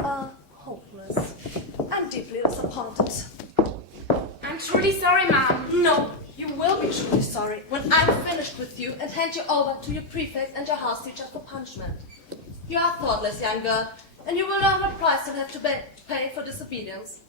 are hopeless. I'm deeply disappointed. I'm truly sorry, Mom. No, you will be truly sorry when I'm finished with you and hand you over to your prefect and your house teacher for punishment. You are a thoughtless young girl, and you will learn what price you'll have to pay for disobedience.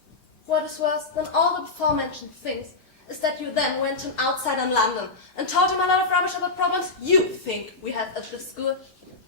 What is worse than all the before-mentioned things is that you then went to an outsider in London and taught him a lot of rubbish about problems you think we have at this school.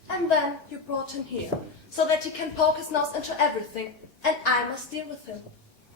And then you brought him here, so that he can poke his nose into everything, and I must deal with him.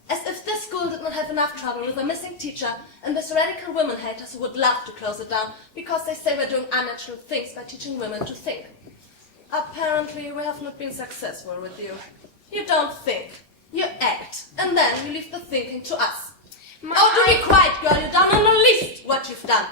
As if this school did not have enough trouble with a missing teacher and with radical women haters who would love to close it down because they say we're doing unnatural things by teaching women to think. Apparently, we have not been successful with you. You don't think, you act, and then you leave the thinking to us. Oh, do be quiet, girl, you don't know the least what you've done.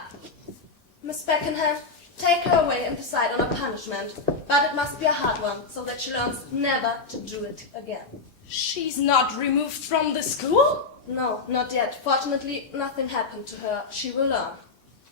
Miss Beckenham, take her away and decide on a punishment, but it must be a hard one, so that she learns never to do it again. She's not removed from the school? No, not yet. Fortunately, nothing happened to her. She will learn.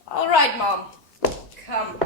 All right, Mom. Come.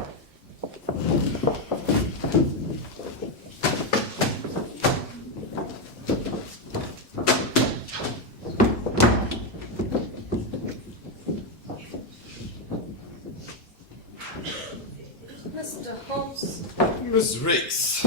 Mr. Holmes. Miss Riggs,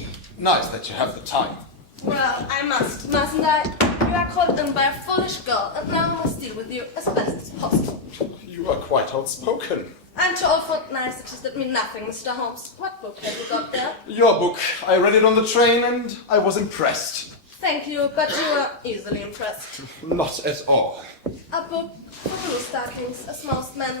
nice that you have the time. Well, I mustn't I? You are caught in by a foolish girl, and now I must deal with you as best as possible. You are quite outspoken. I'm too old for niceties that mean nothing, Mr. Holmes. What book have you got there? Your book. I read it on the train and I was impressed. Thank you, but you were easily impressed. Not at all. A book for blue stockings, as most men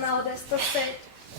nowadays would say.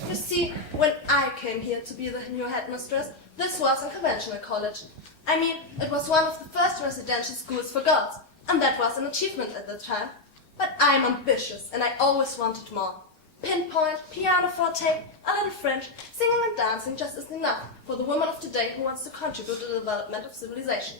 You see, when I came here to be the new headmistress, this was a conventional college. I mean, it was one of the first residential schools for girls, and that was an achievement at the time. But I'm ambitious, and I always wanted more. Pinpoint, pianoforte, a little French, singing and dancing just isn't enough for the woman of today who wants to contribute to the development of civilization.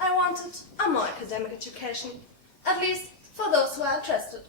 I wanted a more academic education, at least for those who are interested.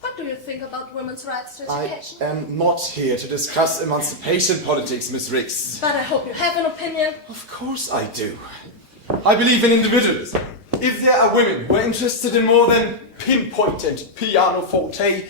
What do you think about women's rights to education? I am not here to discuss emancipation politics, Miss Riggs. But I hope you have an opinion. Of course I do. I believe in individualism. If there are women who are interested in more than pinpoint and pianoforte,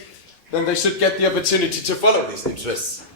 then they should get the opportunity to follow these interests.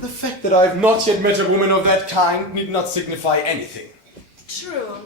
The fact that I have not yet met a woman of that kind need not signify anything. True.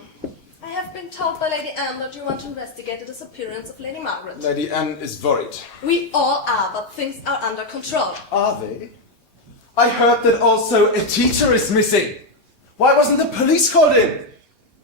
I have been told by Lady Anne that you want to investigate the disappearance of Lady Margaret. Lady Anne is worried. We all are, but things are under control. Are they? I heard that also a teacher is missing. Why wasn't the police called in?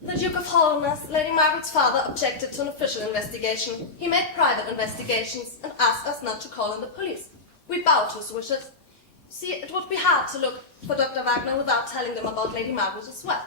The Duke of Holderness, Lady Margaret's father, objected to an official investigation. He made private investigations and asked us not to call in the police. We bowed to his wishes. See, it would be hard to look for Dr. Wagner without telling them about Lady Margaret as well.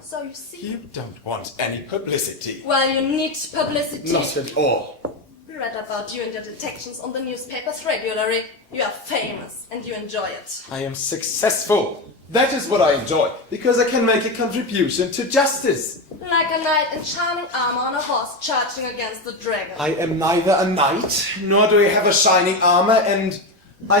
So you see... You don't want any publicity. Well, you need publicity. Not at all. We read about you and your detections on the newspapers regularly. You are famous and you enjoy it. I am successful. That is what I enjoy, because I can make a contribution to justice. Like a knight in shining armor on a horse charging against the dragon. I am neither a knight, nor do I have a shining armor, and I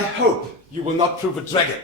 hope you will not prove a dragon.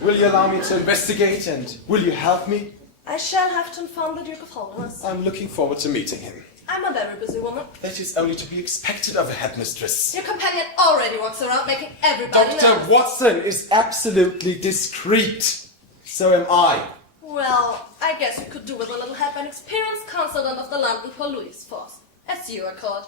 Will you allow me to investigate, and will you help me? I shall have to inform the Duke of Holderness. I'm looking forward to meeting him. I'm a very busy woman. That is only to be expected of a headmistress. Your companion already walks around making everybody Dr. nervous. Watson is absolutely discreet. So am I. Well, I guess you could do with a little help an experienced consultant of the London Police Force, as you are called.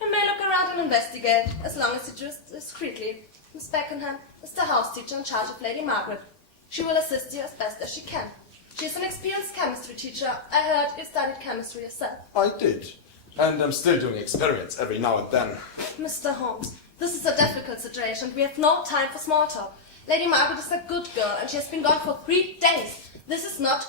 You may look around and investigate, as long as you do it discreetly. Miss Beckenham is the house teacher in charge of Lady Margaret. She will assist you as best as she can. She is an experienced chemistry teacher. I heard you studied chemistry yourself. I did. And I'm still doing experiments every now and then. Mr. Holmes, this is a difficult situation. We have no time for small talk. Lady Margaret is a good girl, and she has been gone for 3 days. This is not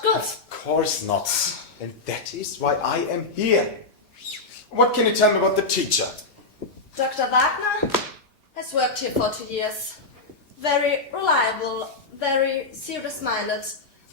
good. Of course not. And that is why I am here. What can you tell me about the teacher? Dr. Wagner has worked here for 2 years. Very reliable, very serious-minded.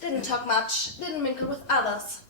Didn't talk much, didn't mingle with others.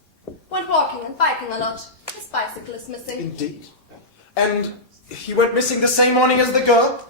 Went walking and biking a lot. His bicycle is missing. Indeed. And he went missing the same morning as the girl?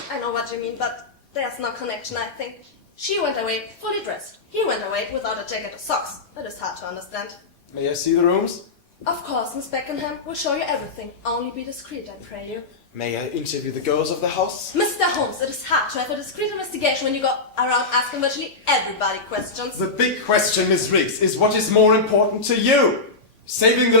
I know what you mean, but there's no connection, I think. She went away fully dressed. He went away without a jacket or socks. That is hard to understand. May I see the rooms? Of course, Miss Beckenham will show you everything. Only be discreet, I pray you. May I interview the girls of the house? Mr. Holmes, it is hard to have a discreet investigation when you go around asking virtually everybody questions. The big question, Miss Riggs, is what is more important to you? Saving the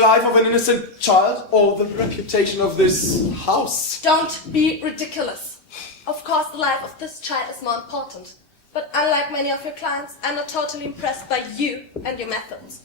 life of an innocent child or the reputation of this house? Don't be ridiculous. Of course, the life of this child is more important. But unlike many of your clients, I'm not totally impressed by you and your methods.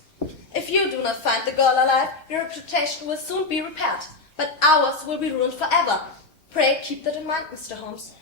If you do not find the girl alive, your reputation will soon be repaired. But ours will be ruined forever. Pray keep that in mind, Mr. Holmes.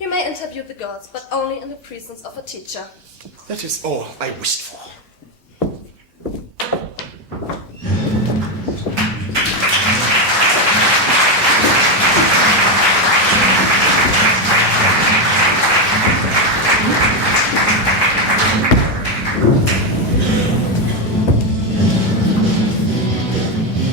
You may interview the girls, but only in the presence of a teacher. That is all I wished for.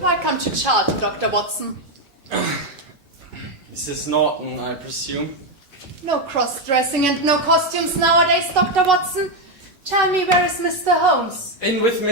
Welcome to Charlton, Dr. Watson. Mrs. Norton, I presume? No cross-dressing and no costumes nowadays, Dr. Watson. Tell me, where is Mr. Holmes? In with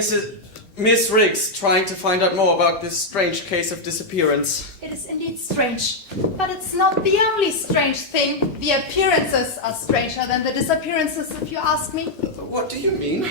Miss Riggs, trying to find out more about this strange case of disappearance. It is indeed strange, but it's not the only strange thing. The appearances are stranger than the disappearances, if you ask me. What do you mean?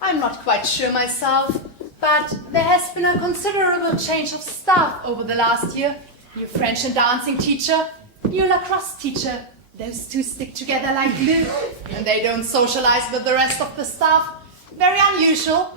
I'm not quite sure myself, but there has been a considerable change of staff over the last year. New French and dancing teacher, new lacrosse teacher. Those two stick together like glue, and they don't socialize with the rest of the staff. Very unusual.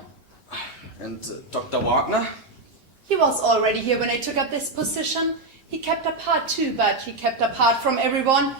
And Dr. Wagner? He was already here when I took up this position. He kept apart too, but he kept apart from everyone.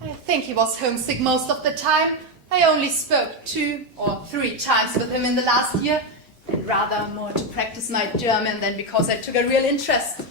I think he was homesick most of the time. I only spoke 2 or 3 times with him in the last year, and rather more to practice my German than because I took a real interest.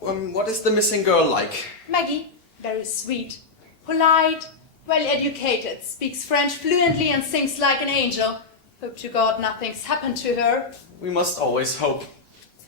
What is the missing girl like? Maggie, very sweet, polite, well-educated, speaks French fluently and sings like an angel. Hope to God nothing's happened to her. We must always hope.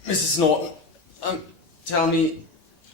Mrs. Norton, tell me,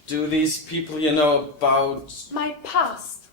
do these people you know about... My past.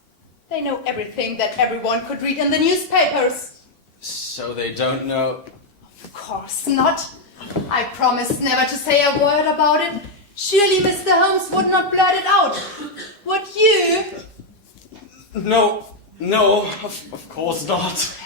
They know everything that everyone could read in the newspapers. So they don't know... Of course not. I promised never to say a word about it. Surely Mr. Holmes would not blurt it out. Would you? No, of course not.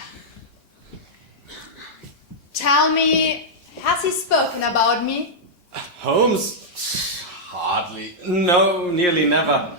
Tell me, has he spoken about me? Holmes? Hardly. No, nearly never.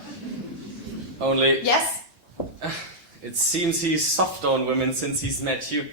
Only... Yes? It seems he's soft on women since he's met you.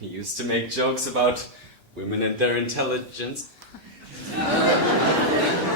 He used to make jokes about women and their intelligence.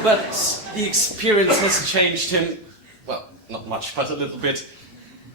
But the experience has changed him. Well, not much, but a little bit.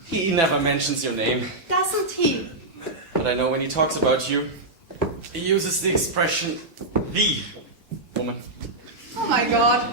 He never mentions your name. Doesn't he? But I know when he talks about you, he uses the expression, the woman. Oh my God.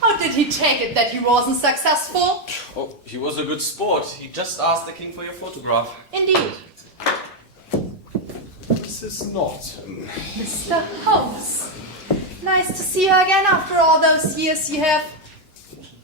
How did he take it that he wasn't successful? Oh, he was a good sport. He just asked the king for your photograph. Indeed. Mrs. Norton. Mr. Holmes. Nice to see you again after all those years. You have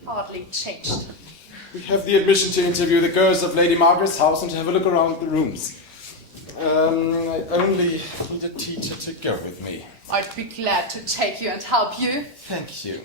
hardly changed. We have the admission to interview the girls of Lady Margaret's house and to have a look around the rooms. I only need a teacher to go with me. I'd be glad to take you and help you. Thank you.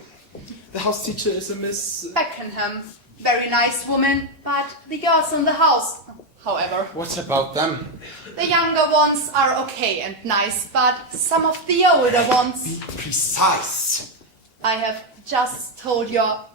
The house teacher is a Miss... Beckenham. Very nice woman, but the girls in the house, however. What about them? The younger ones are okay and nice, but some of the older ones... Be precise. I have just told your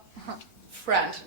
friend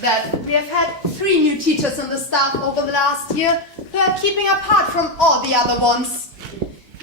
that we have had 3 new teachers in the staff over the last year who are keeping apart from all the other ones.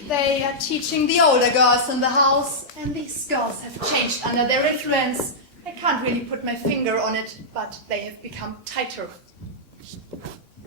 They are teaching the older girls in the house, and these girls have changed under their influence. I can't really put my finger on it, but they have become tighter.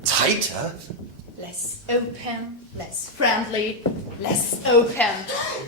Tighter? Less open, less friendly, less open.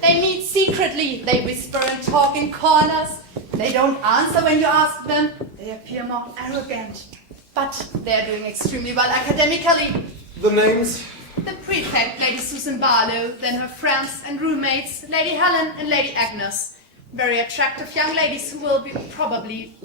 They meet secretly, they whisper and talk in corners. They don't answer when you ask them. They appear more arrogant. But they're doing extremely well academically. The names? the prefect, Lady Susan Barlow, then her friends and roommates, Lady Helen and Lady Agnes. Very attractive young ladies who will be probably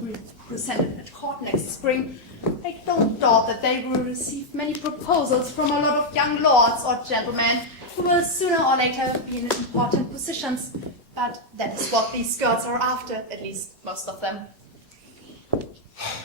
presented at court next spring. I don't doubt that they will receive many proposals from a lot of young lords or gentlemen who will sooner or later be in important positions. But that is what these girls are after, at least most of them.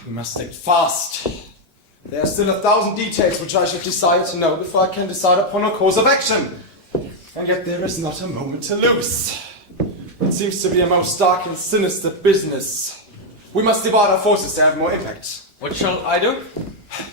We must act fast. There are still 1,000 details which I should decide to know before I can decide upon a course of action. And yet there is not a moment to lose. It seems to be a most dark and sinister business. We must divide our forces to have more impact. What shall I do?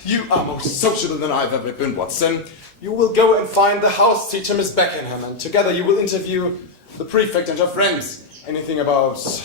You are more sociable than I've ever been, Watson. You will go and find the house teacher, Miss Beckenham, and together you will interview the prefect and her friends. Anything about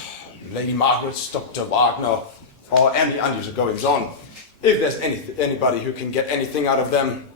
Lady Margaret, Dr. Wagner, or any unusual goings on. If there's anybody who can get anything out of them,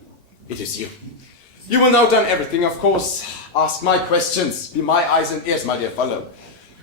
it is you. You will know done everything, of course. Ask my questions. Be my eyes and ears, my dear fellow.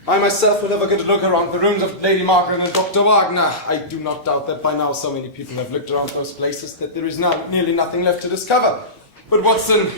I myself will have a good look around the rooms of Lady Margaret and Dr. Wagner. I do not doubt that by now so many people have looked around those places that there is now nearly nothing left to discover. But Watson,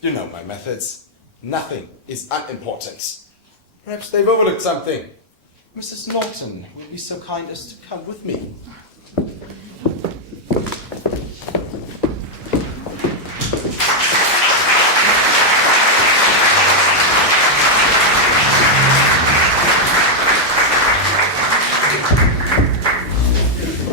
you know my methods. Nothing is unimportant. Perhaps they've overlooked something. Mrs. Norton will be so kind as to come with me.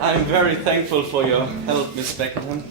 I'm very thankful for your help, Miss Beckenham.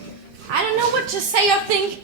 I don't know what to say or think.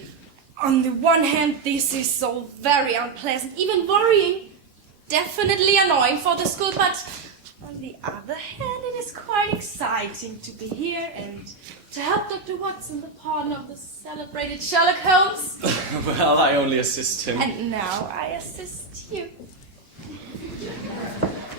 On the one hand, this is so very unpleasant, even worrying. Definitely annoying for the school, but on the other hand, it is quite exciting to be here and to help Dr. Watson, the partner of the celebrated Sherlock Holmes. Well, I only assist him. And now I assist you.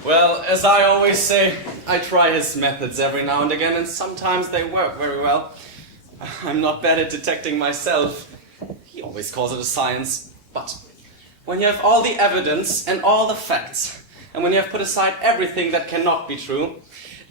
Well, as I always say, I try his methods every now and again, and sometimes they work very well. I'm not bad at detecting myself. He always calls it a science. But when you have all the evidence and all the facts, and when you have put aside everything that cannot be true,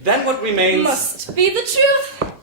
then what remains... Must be the truth.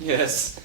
Yes.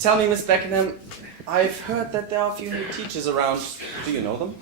Tell me, Miss Beckenham, I've heard that there are a few new teachers around. Do you know them?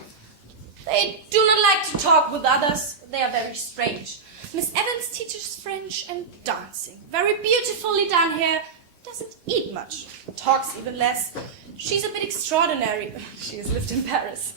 They do not like to talk with others. They are very strange. Miss Evans teaches French and dancing. Very beautifully done here. Doesn't eat much. Talks even less. She's a bit extraordinary. She has lived in Paris.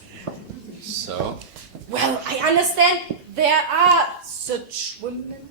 So? Well, I understand there are such women.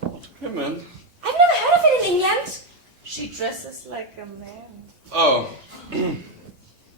What women? I've never heard of it in England. She dresses like a man. Oh.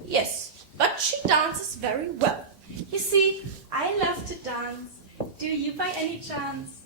Yes, but she dances very well. You see, I love to dance. Do you by any chance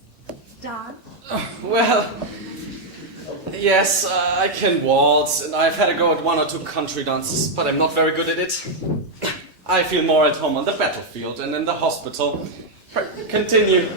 dance? Well, yes, I can waltz, and I've had a go at one or two country dances, but I'm not very good at it. I feel more at home on the battlefield and in the hospital. Continue.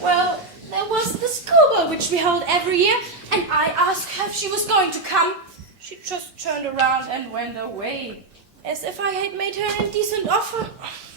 Well, there was the schoolball which we hold every year, and I asked her if she was going to come. She just turned around and went away, as if I had made her an indecent offer.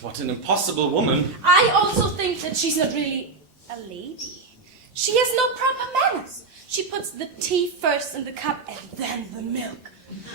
What an impossible woman. I also think that she's not really a lady. She has no proper manners. She puts the tea first in the cup and then the milk.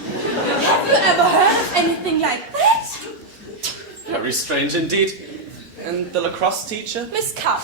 Have you ever heard of anything like that? Very strange indeed. And the lacrosse teacher? Miss Clara.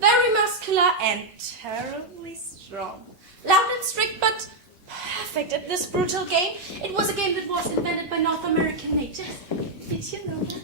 Very muscular and terribly strong. Loud and strict, but perfect at this brutal game. It was a game that was invented by North American natives. Did you know that?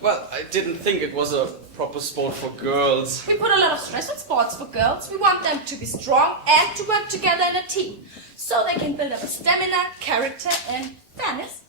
Well, I didn't think it was a proper sport for girls. We put a lot of stress on sports for girls. We want them to be strong and to work together in a team, so they can build up a stamina, character, and fairness.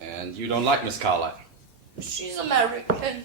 And you don't like Miss Carlyle? She's American.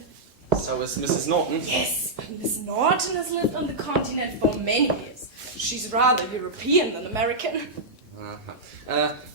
So is Mrs. Norton? Yes, Miss Norton has lived on the continent for many years. She's rather European than American.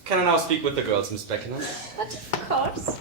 Can I now speak with the girls, Miss Beckenham? But of course.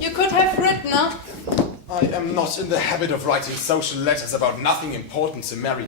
You could have written, huh? I am not in the habit of writing social letters about nothing important to married